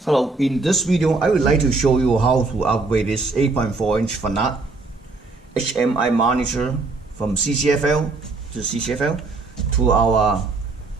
Hello, in this video I would like to show you how to upgrade this 8.4-inch Fanat HMI monitor from CCFL to our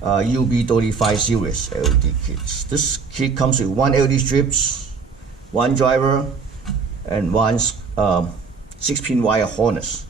UB35 series LED kits. This kit comes with one LED strips, one driver, and one 6-pin wire harness.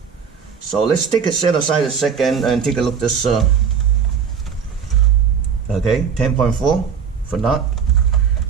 So let's take a set aside a second and take a look at this 10.4 Fanat.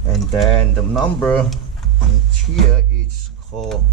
And then the number on here is called,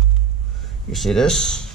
you see this,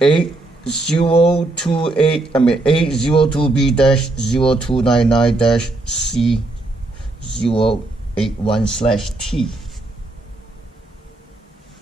A02B-0299-C081/T.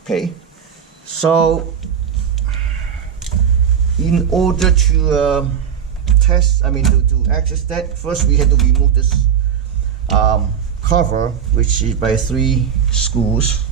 Okay, so in order to to access that, first we have to remove this cover, which is by 3 screws.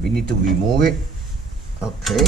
We need to remove it. Okay,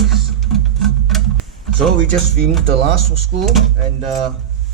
so we just remove the last screw and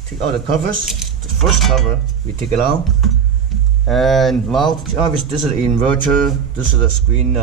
take out the covers. The first cover we take it out, and now obviously this is the inverter, this is the screen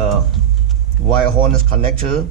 wire harness connector.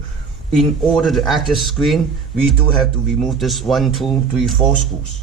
In order to access screen, we do have to remove this 1, 2, 3, 4 screws.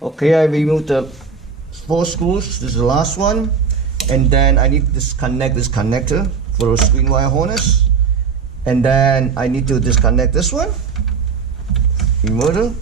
Okay, I removed the 4 screws. This is the last one, and then I need to disconnect this connector for the screen wire harness, and then I need to disconnect this one inverter,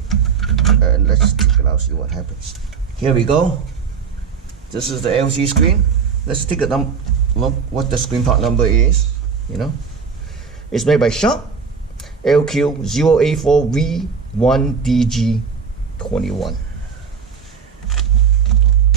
and let's take it out, see what happens. Here we go. This is the LC screen. Let's take a look what the screen part number is. It's made by Sharp. LQ084V1DG21.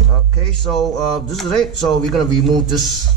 Okay, so this is it. So we're gonna remove this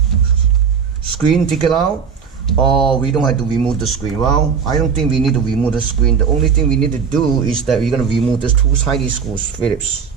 screen, take it out, or we don't have to remove the screen. Well, I don't think we need to remove the screen. The only thing we need to do is that we're gonna remove these 2 tiny screws, Phillips.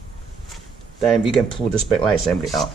Then we can pull this backlight assembly out.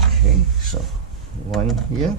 Okay, so one here.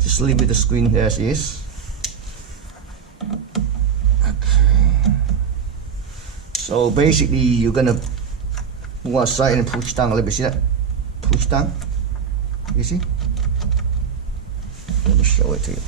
Just leave it the screen as is. Okay. So basically, you're gonna go aside and push down a little bit. See that? Push down. You see? Let me show it to you.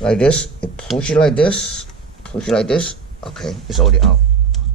Like this. You push it like this. Push it like this. Okay, it's already out.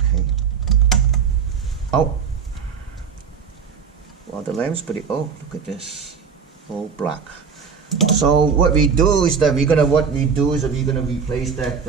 Okay. Out. Well, the lamp's pretty. Oh, look at this. All black. So what we do is that we're gonna replace that.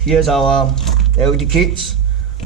Here's our LED kits.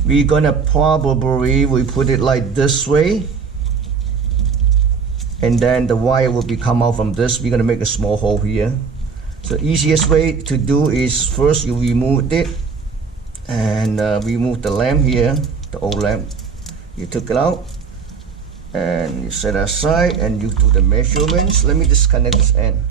We're gonna probably put it like this way, and then the wire will be come out from this. We're gonna make a small hole here. So easiest way to do is first you remove it and remove the lamp here, the old lamp. You took it out. And you set aside and you do the measurements. Let me disconnect this end.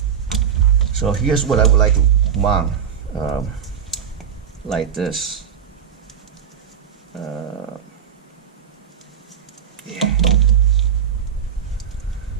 So here's what I would like to mount, like this. Yeah.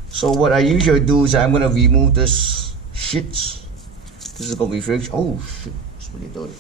So what I usually do is I'm gonna remove this sheets. This is gonna be fixed. Oh shit, it's really dirty.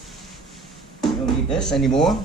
You don't need this anymore.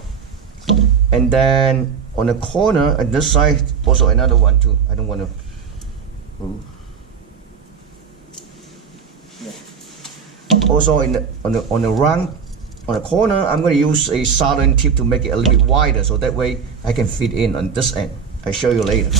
And then on the corner at this side, also another one too. I don't want to move. Yeah. Also on the corner, I'm going to use a soldering tip to make it a little bit wider, so that way I can fit in on this end. I'll show you later.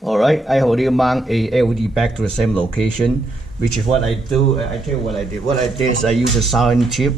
All right, I already mount a LED back to the same location, which is what I do. I tell you what I did. What I did is I use a soldering tip.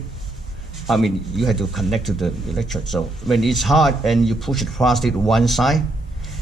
I mean, you have to connect to the electrode. So when it's hard and you push the plastic to one side,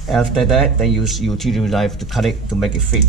after that, then you use utility knife to cut it to make it fit.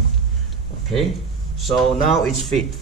Okay, so now it's fit.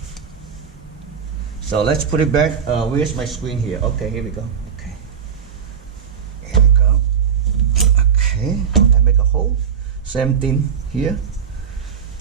So let's put it back. Where's my screen here? Okay, here we go. Okay, here we go. Okay, I make a hole. Same thing here.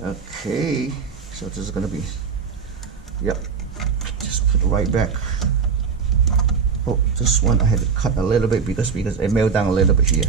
Okay, so this is gonna be, yep. Just put it right back. Oh, this one I had to cut a little bit because it melted down a little bit here.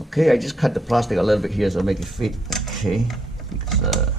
Okay, I just cut the plastic a little bit here so make it fit. Okay, because,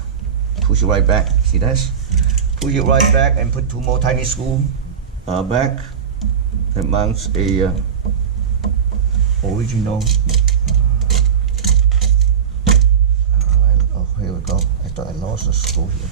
push it right back. See that? Push it right back and put 2 more tiny screws back. It mounts a original. Oh, here we go. I thought I lost the screw here.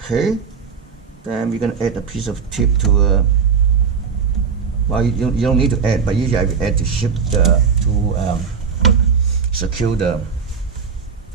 Okay, then we're gonna add a piece of tip to well, you don't need to add, but usually I add to secure the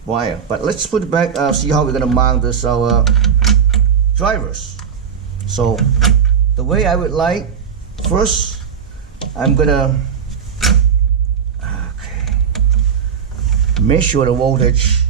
wire. But let's put it back, see how we're gonna mount this our drivers. So the way I would like, first I'm gonna measure the voltage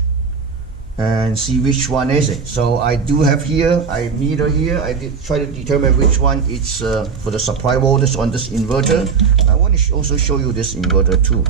and see which one is it. So I do have here, I meter here, I did try to determine which one is for the supply voltage on this inverter. I want to also show you this inverter too.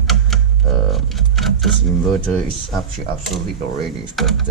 This inverter is actually obsolete already, but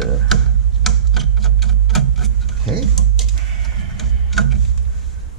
okay,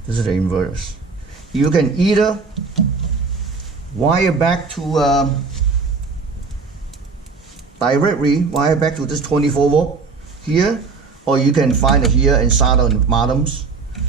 this is the inverters. You can either wire back to directly wire back to this 24 volt here, or you can find it here and solder on the bottoms.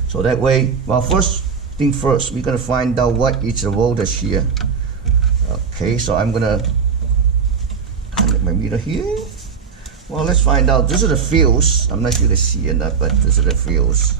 So that way, well, first thing first, we're gonna find out what is the voltage here. Okay, so I'm gonna connect my meter here. Well, let's find out. This is the fuse. I'm not sure you can see enough, but this is the fuse.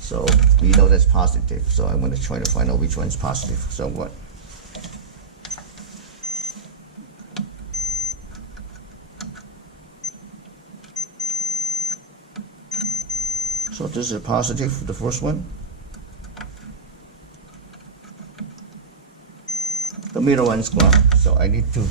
So we know that's positive. So I'm gonna try to find out which one is positive. So what? So this is positive, the first one. The middle one is ground. So I need to.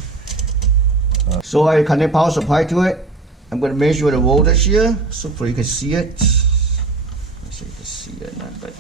So I connect power supply to it. I'm going to measure the voltage here, so you can see it. Let's see if you can see it or not, but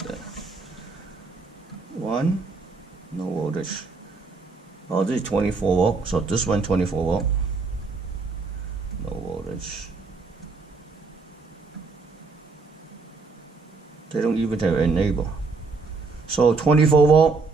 one, no voltage. Oh, this is 24 volt. So this one 24 volt. No voltage. They don't even have enable. So 24 volt,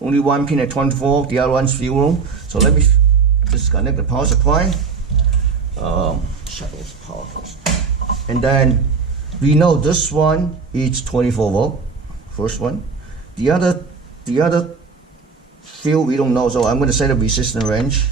only one pin at 24, the other one's 0. So let me disconnect the power supply. Shut off the power first. And then we know this one is 24 volt, first one. The other field we don't know, so I'm going to set a resistance range.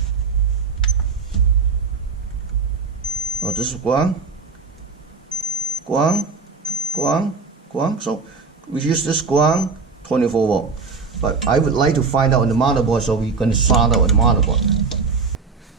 Oh, this is Guang. So we use this Guang 24 volt. But I would like to find out on the motherboard, so we're going to solder on the motherboard.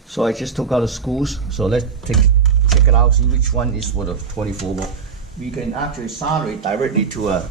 So I just took out the screws. So let's check it out, see which one is for the 24 volt. We can actually solder it directly to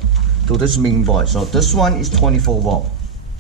this main board. So this one is 24 volt,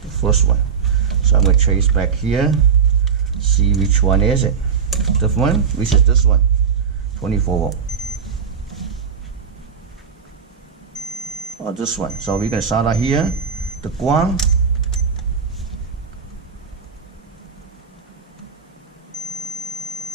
the first one. So I'm going to trace back here, see which one is it. The one, which is this one, 24 volt. Or this one. So we're going to solder here, the Guang.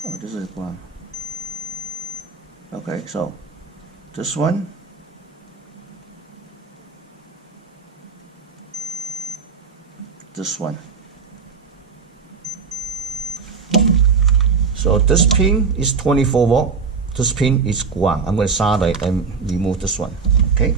Oh, this is Guang. Okay, so this one. This one. So this pin is 24 volt. This pin is Guang. I'm going to solder it and remove this one. Okay.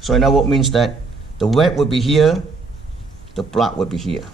So now what means that the wet will be here, the black will be here.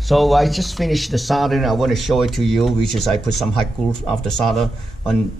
So I just finished the soldering. I want to show it to you, which is I put some hot glue after solder on.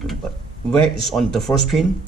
Red is on the first pin,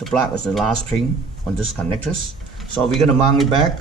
the black is the last pin on this connectors. So we're gonna mount it back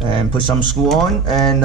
and put some screw on, and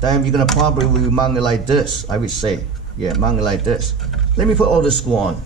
then we're gonna probably mount it like this. I would say, yeah, mount it like this. Let me put all the screw on.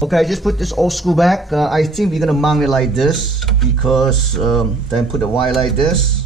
Okay, I just put this old screw back. I think we're gonna mount it like this because then put the wire like this,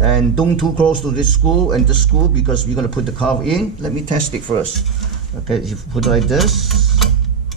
and don't too close to this screw and this screw because we're gonna put the cover in. Let me test it first. Okay, if you put it like this,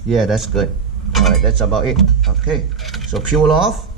yeah, that's good. All right, that's about it. Okay, so peel off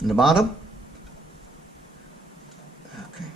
in the bottom. Okay,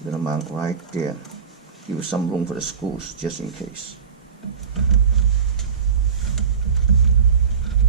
I'm gonna mount right there. Give some room for the screws just in case.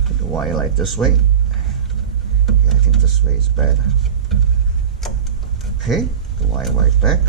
Put the wire like this way. Yeah, I think this way is better. Okay, the wire right back.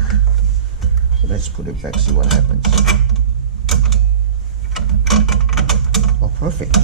So let's put it back, see what happens. Oh, perfect.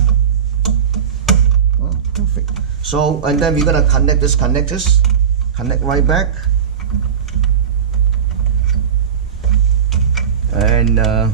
Oh, perfect. So, and then we're gonna connect these connectors, connect right back. And then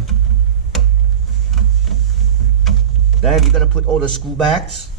we're gonna put all the screw backs.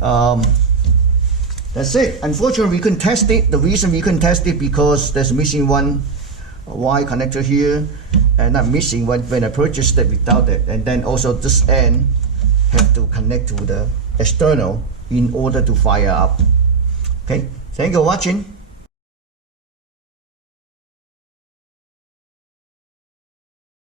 That's it. Unfortunately, we couldn't test it. The reason we couldn't test it because there's missing one Y connector here, and I'm missing one when I purchased it without it. And then also this end have to connect to the external in order to fire up. Okay, thank you for watching.